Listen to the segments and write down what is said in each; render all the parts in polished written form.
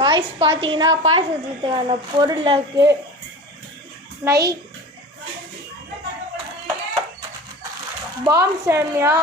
Guys பார்த்தீங்கன்னா பாயசத்துக்கான பொருள் இருக்கு. நெய், பாம் சேமியா,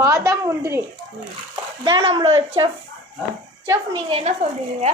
பாதாம், முந்திரி. இதான் நம்மளோட செஃப். நீங்கள் என்ன சொல்றீங்க?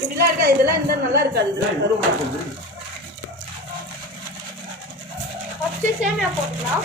இப்படிலாம் இருக்கா? இதெல்லாம் இந்த நல்லா இருக்காது. ஃபர்ஸ்ட் சேமியா போட்டுக்கலாம்.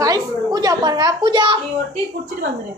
गाइस पूजा பாருங்க. பூஜா நீ ஒரு டீ குடிச்சிட்டு வந்துரு.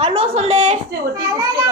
ஹலோ சொல்லு. ஒரு டீ குடிச்சிட்டு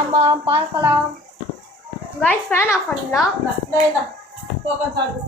ஆமா பார்க்கலாம். गाइस ஃபேன் ஆஃப் பண்ணலாம். டேய் போக சாடு.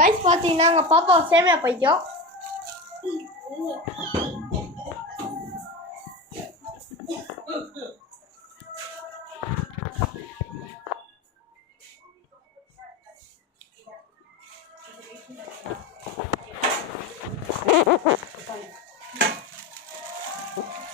गाइस பாத்தீங்கன்னா எங்க பாப்பா சேமியா பையோ.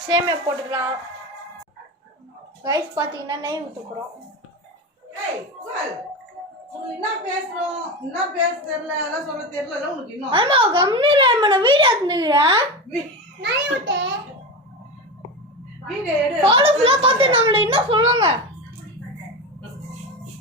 சேமியா போட்டுக்கலாம். गाइस பாத்தீங்கன்னா நெய் ஊத்துறோம். ஏய் சொல். உனக்கு என்ன பேசணும்? என்ன பேச தெரியல, எல்லாம் சொல்ல தெரியல உனக்கு இன்னும். ஆமா கம்மில நான் வீடியோ எடுத்துக்கிறேன். நெய் ஊத்து. வீடியோ எடு. ஃபாலோஸ்ல பார்த்து நம்மள என்ன சொல்லுங்க.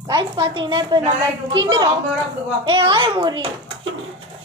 गाइस பாத்தீங்கன்னா இப்ப நம்ம கிண்டுறோம். ஏய் ஆய மூரி.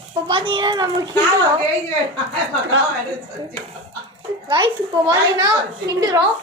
இப்ப பாத்தீங்கன்னா நம்ம கிண்டுறோம். गाइस இப்போ பாத்தீங்கன்னா கிண்டுறோம்.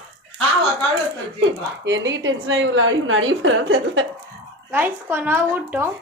ஆமா கால சொல்றீங்களா? என்னைக்கு டென்ஷன் ஆகி உள்ளாடி நடி போறது தெரியல. गाइस கொனா ஊட்டோம்.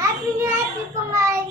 Happy new year Pongal.